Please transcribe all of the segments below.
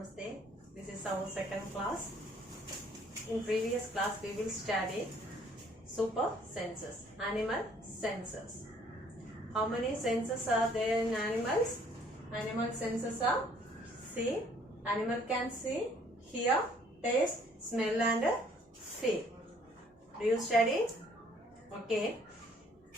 Namaste. This is our second class. In previous class we will study super senses, animal senses. How many senses are there in animals? Animal senses are see, animal can see, hear, taste, smell and feel. Do you study? Okay.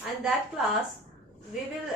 And that class we will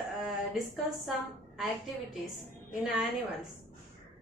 discuss some activities in animals,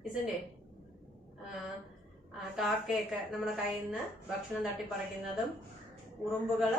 isn't it? കാക്കയൊക്കെ നമ്മുടെ കയ്യിൽ നിന്ന് ഭക്ഷണം തട്ടിപ്പറിക്കുന്നതും ഉറുമ്പുകൾ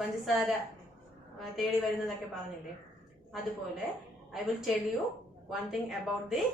പഞ്ചസാര തേടി വരുന്നതൊക്കെ പറഞ്ഞില്ലേ, അതുപോലെ I will tell you one thing about the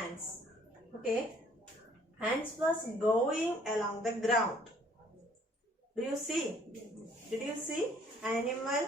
ants. Okay, ants was going along the ground. Did you see animal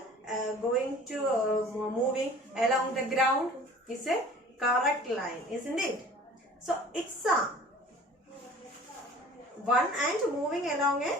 going to moving along the ground? Is a correct line, isn't it? So it's one ant moving along a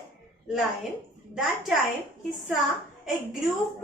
line. That time he saw a group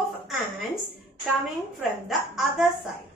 of ants coming from the other side.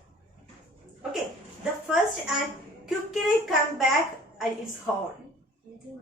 Okay, the first ant quickly come back at its hole.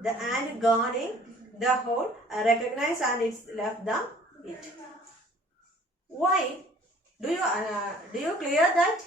The ant guarding the hole recognized and it's left it. Why? Do you clear that?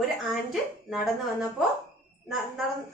ഒരു ആന്റ് നടന്നു വന്നപ്പോ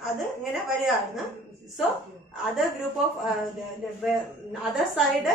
അത് ഇങ്ങനെ വരികയായിരുന്നു. So other group of other side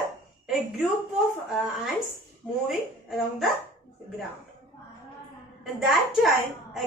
a group of ants moving along the ground. And that time a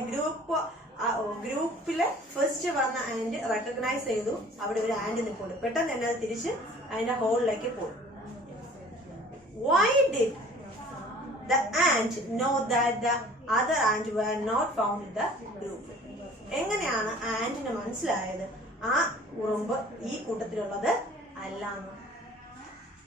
ഗ്രൂപ്പിലെ ഫസ്റ്റ് വന്ന and recognise ചെയ്തു അവിടെ ഒരു ആന്റ് നിൽപ്പുണ്ട്. പെട്ടെന്ന് തന്നെ അത് തിരിച്ച് അതിന്റെ ഹോളിലേക്ക് പോയി. Why did the ant know that the other ants were not found in the group? എങ്ങനെയാണ് ആന്റിന് മനസ്സിലായത് ആ ഉറുമ്പ് ഈ കൂട്ടത്തിലുള്ളത് അല്ലാന്ന്?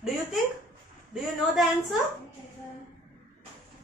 Do you know the answer?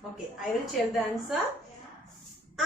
Okay, I will tell the answer.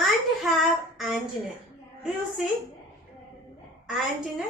Ant have antennae. Do you see? Antenna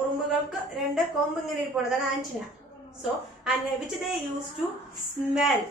ഉറുമ്പുകൾക്ക് രണ്ട് കൊമ്പ് ഇങ്ങനെ ഇരിപ്പുണ്ട്, അതാണ് antenna. So and which they use to smell,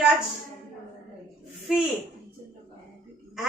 touch, feel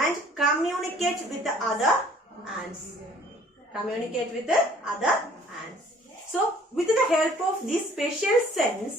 and communicate with the other ants. So with the help of this special sense,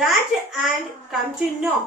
that ant come to know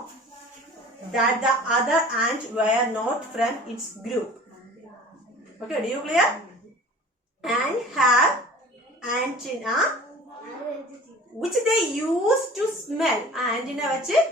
that the other ants were not from its group. Okay, do you clear? And have antenna which they use to smell. Antenna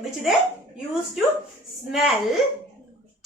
which they use to smell,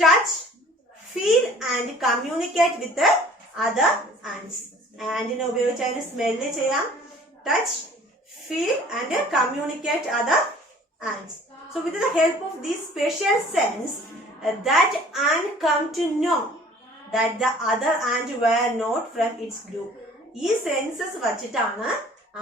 touch, feel and communicate with the other ants. Antenna ഉപയോഗിച്ച് അതിനെ സ്മെല്ല് ചെയ്യാം, touch, feel and communicate other ants. So with the help of this special sense, that ant come to know that the other ants were not from its group. ഈ സെൻസസ് വച്ചിട്ടാണ്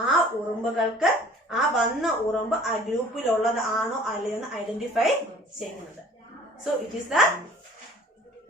ആ ഉറുമ്പുകൾക്ക് ആ വന്ന ഉറുമ്പ് ആ ഗ്രൂപ്പിലുള്ളത് ആണോ അല്ലയോ എന്ന് ഐഡന്റിഫൈ ചെയ്യുന്നത്. So it is the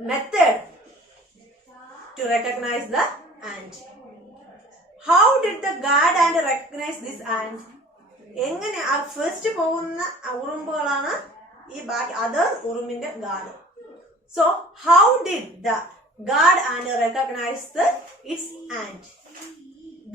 method to recognize the ant. How did the guard ant recognize this ant? എങ്ങനെ ആ ഫസ്റ്റ് പോകുന്ന ഉറുമ്പുകളാണ് ഈ ബാക്കി അതർ ഉറുമ്പിന്റെ guard. So how did the guard ant recognize its ant?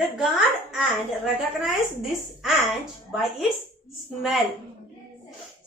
The guard ant recognized this ant by its smell.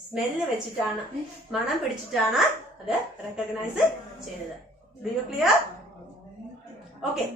Smell വെച്ചിട്ടാണ്, മണം പിടിച്ചിട്ടാണ് അത് റെക്കഗ്നൈസ് ചെയ്തത്. Do you clear? Okay.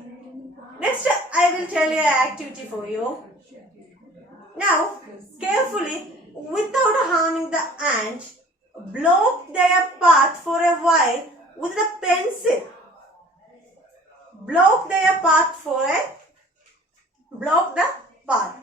Next I will tell you an activity for you. Now carefully, without harming the ant, block their path for a while with the pencil. Block the path.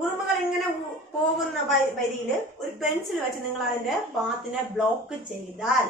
ഉറുമ്പുകൾ ഇങ്ങനെ പോകുന്ന വരിയിൽ ഒരു പെൻസിൽ വെച്ച് നിങ്ങൾ അതിന്റെ പാത്തിനെ ബ്ലോക്ക് ചെയ്താൽ,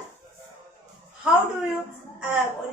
how do you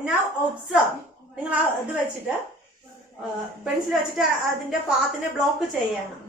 now observe? നിങ്ങൾ ഇത് വെച്ചിട്ട് പെൻസിൽ വെച്ചിട്ട് അതിന്റെ പാത്തിനെ ബ്ലോക്ക് ചെയ്യണം.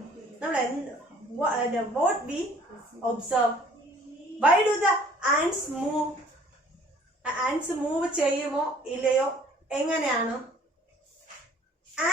നമ്മൾ what we observe? Why do the ants move? Ants move ചെയ്യുമോ ഇല്ലയോ? എങ്ങനെയാണ്?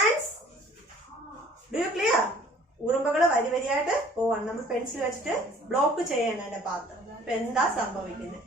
Ants, do you clear? ഉറുമ്പുകൾ വരി വരിയായിട്ട് പോവാണ്. നമ്മൾ പെൻസിൽ വെച്ചിട്ട് ബ്ലോക്ക് ചെയ്യണം അതിന്റെ പാത്ത്. അപ്പൊ എന്താ സംഭവിക്കുന്നത്?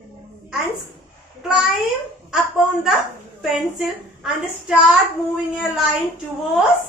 Ants climb upon the pencil and start moving a line towards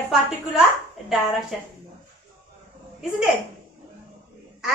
a particular direction. Isn't it?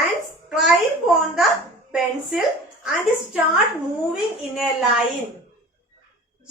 Ants climb on the pencil and start moving in a line.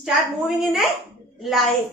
Start moving in a line.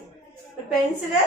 Pencil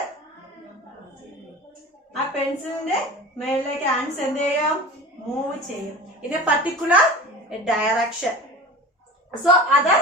ആ പെൻസിലിന്റെ മേളിലേക്ക് ആൻസ് എന്ത് ചെയ്യും? മൂവ് ചെയ്യും in a particular direction. So other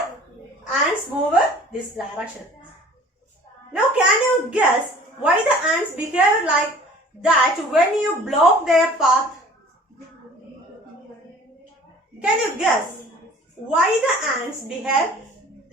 ants move this direction. Now can you guess why the ants behave like that when you block their path? Can you guess why the ants behave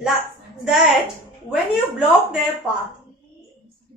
like that when you block their path?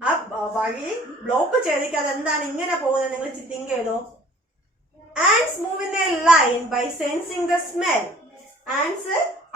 ആ വഴി ബ്ലോക്ക് ചെയ്തിരിക്കാതെ എന്താണ് ഇങ്ങനെ പോകുന്നത്? നിങ്ങൾ തിങ്ക് ചെയ്തോ. Ants move in a line by sensing the smell. Ants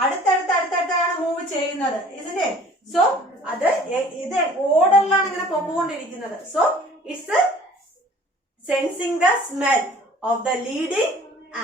അടുത്തടുത്താണ് move ചെയ്യുന്നത്. ഇതിന്റെ സോ അത് ഇത് ഓർഡറിലാണ് ഇങ്ങനെ പൊക്കോണ്ടിരിക്കുന്നത്. So it's sensing the smell of the leading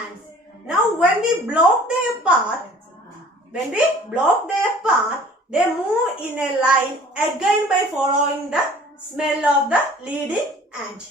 ants. Now when we block their path, they move in a line again by following the smell of the leading ant.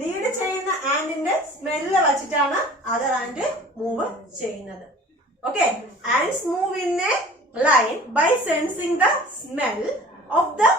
Lead ചെയ്യുന്ന ആന്റിന്റെ സ്മെല്ല് വെച്ചിട്ടാണ് other and move ചെയ്യുന്നത്. Okay, ants move in a line by sensing the smell of the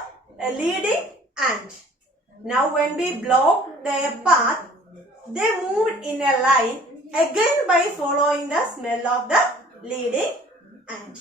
leading ant. Now when we block their path, they move in a line again by following the smell of the leading ant.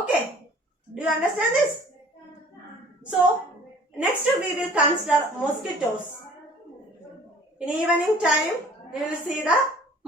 Okay, do you understand this? So next we will consider mosquitoes. In evening time we will see the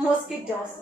mosquitoes.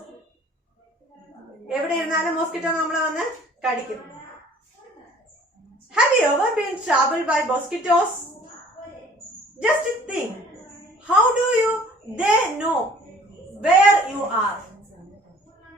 എവിടെ ഇരുന്നാലും മോസ്കിറ്റോ നമ്മളെ വന്ന് കടിക്കും. Have you ever been troubled by mosquitoes? Just think, how do they know where you are?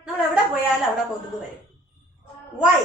നമ്മൾ എവിടെ പോയാലും അവിടെ കൊതുക് വരും. Why?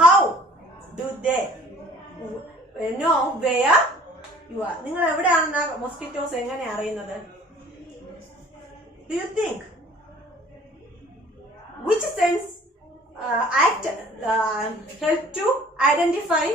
How do they know where you are? നിങ്ങൾ എവിടെയാണെന്ന് മോസ്കിറ്റോസ് എങ്ങനെ അറിയുന്നത്? Do you think? Which sense help to identify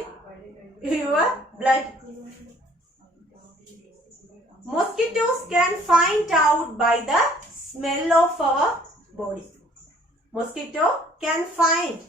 your blood? Mosquitoes can find out by the smell of our body. Mosquito can find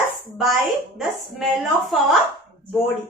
us by the smell of our body.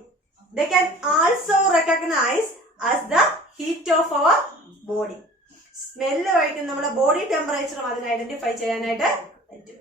They can also recognize as the heat of our body. Smell കഴിക്കുന്ന നമ്മുടെ ബോഡി ടെമ്പറേച്ചറും അതിനെ ഐഡന്റിഫൈ ചെയ്യാനായിട്ട് പറ്റും.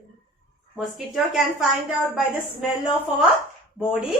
Mosquito can find out by the smell of our body.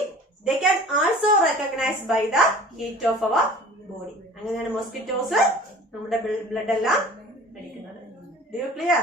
They can also recognize by the heat of our body. അങ്ങനെയാണ് മോസ്കിറ്റോസ് നമ്മുടെ ബ്ലഡ് എല്ലാം കഴിക്കുന്നത്. Do you clear?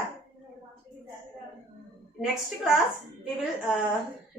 Next class we will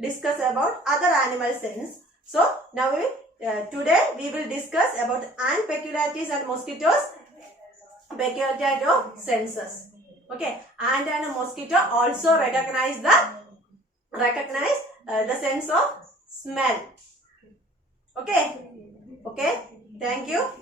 discuss about other animal sense. So now today we will discuss about ant peculiarities and mosquitoes peculiarity of senses. Okay, ant and mosquito also recognize the sense of smell. Okay, thank you.